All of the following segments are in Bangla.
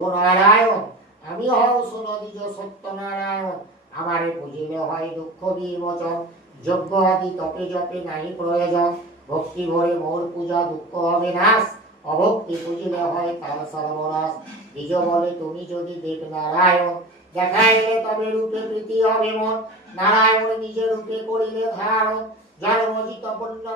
নারায়ণ আমি হও সুনদিজ সত্যনারায়ণ আমারে পুজিলে হয় দুঃখ বিমোচন যজ্ঞ আদি তপে জপে নাহি প্রয়োজন ভক্তি ভরে মোর পূজা দুঃখ হবে নাশ অভক্তি পুজিলে হয় তার সর্বনাশ দ্বিজ বলে তুমি যদি দেব নারায়ণ দেখাইলে তবে রূপে প্রীতি হবে মন নারায়ণ নিজে রূপে করিলে ধারণ জন্মজিত পুণ্য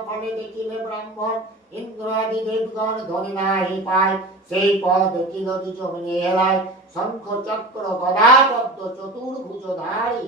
ফলে দেখিলে ব্রাহ্মণ ইন্দ্র আদি দেবগণ ধরে নাহি পায় সেই পদ দেখিল দ্বিজ হইলে হেলায় শঙ্খ চক্র গদা পদ্ম চতুর্ভুজধারী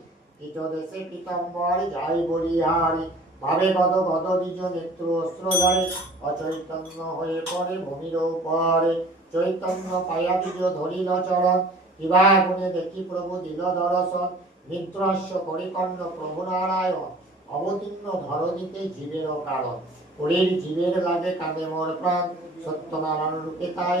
কীট দেশে পীতম্বর জয় বলিহারি ভাবে গদ গদ দ্বিজ নেত্র অস্ত্র ধরে অচৈতন্য হয়ে পড়ে ভূমির উপরে চৈতন্য পায়া দ্বিজ ধরিল চরণ কিবা গুণে দেখি প্রভু দিল দর্শন মিত্রস্য করিকর্ণ প্রভু নারায়ণ অবতীর্ণ ধরণীতে জীবের কারণ ওরের জীবের লাগে কাঁদে মোর প্রাণ সত্যনারায়ণ রূপে তাই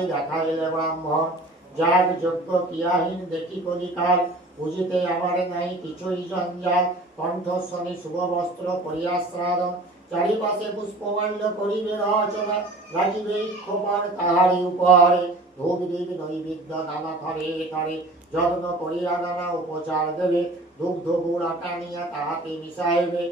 দেখাইলে ব্রাহ্মণ যাগ যজ্ঞ ক্রিয়াহীন দেখি কলিকাল বুঝিতে আমারে নাই কিছুই জঞ্জাল কণ্ঠস্বনে শুভ বস্ত্র করিয়া শ্রাদন চারিপাশে পুষ্পমাল্য করিবে রচনা রাখিবে ক্ষোভন তাহারি উপরে ধূপ দীপ নৈবেদ্য নানা থরে থরে যত্ন করিয়া নানা উপচার দেবে দুগ্ধ গুড় টানিয়া তাহাতে মিশাইবে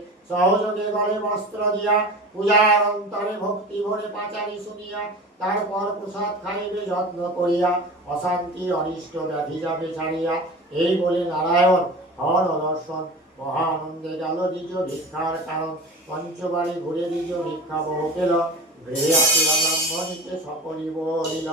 সহযোগে গলে বস্ত্র দিয়া পূজার অন্তরে ভক্তি ভরে পাঁচালি শুনিয়া তারপর প্রসাদ খাইবে যত্ন করিয়া অশান্তি অনিষ্ট ব্যাধি যাবে ছাড়িয়া এই বলে নারায়ণ হর দর্শন মহা আনন্দে গেল দ্বিজ ভিক্ষার কারণ পঞ্চবাড়ি ঘুরে দ্বিজ ভিক্ষা বহু পেল গৃহে আসিলা ব্রাহ্মণীকে সকলই বলিল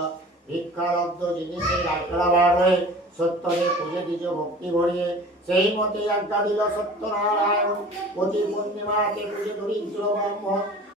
ভিক্ষারব্ধ জিনিসে আগ্রাবার হয়ে সত্যরে পুজে দ্বিজ ভক্তি ভরিয়ে সেই মতে আজ্ঞা দিল সত্যনারায়ণ প্রতি পূর্ণিমাকে পুজে দরিদ্র ব্রাহ্মণ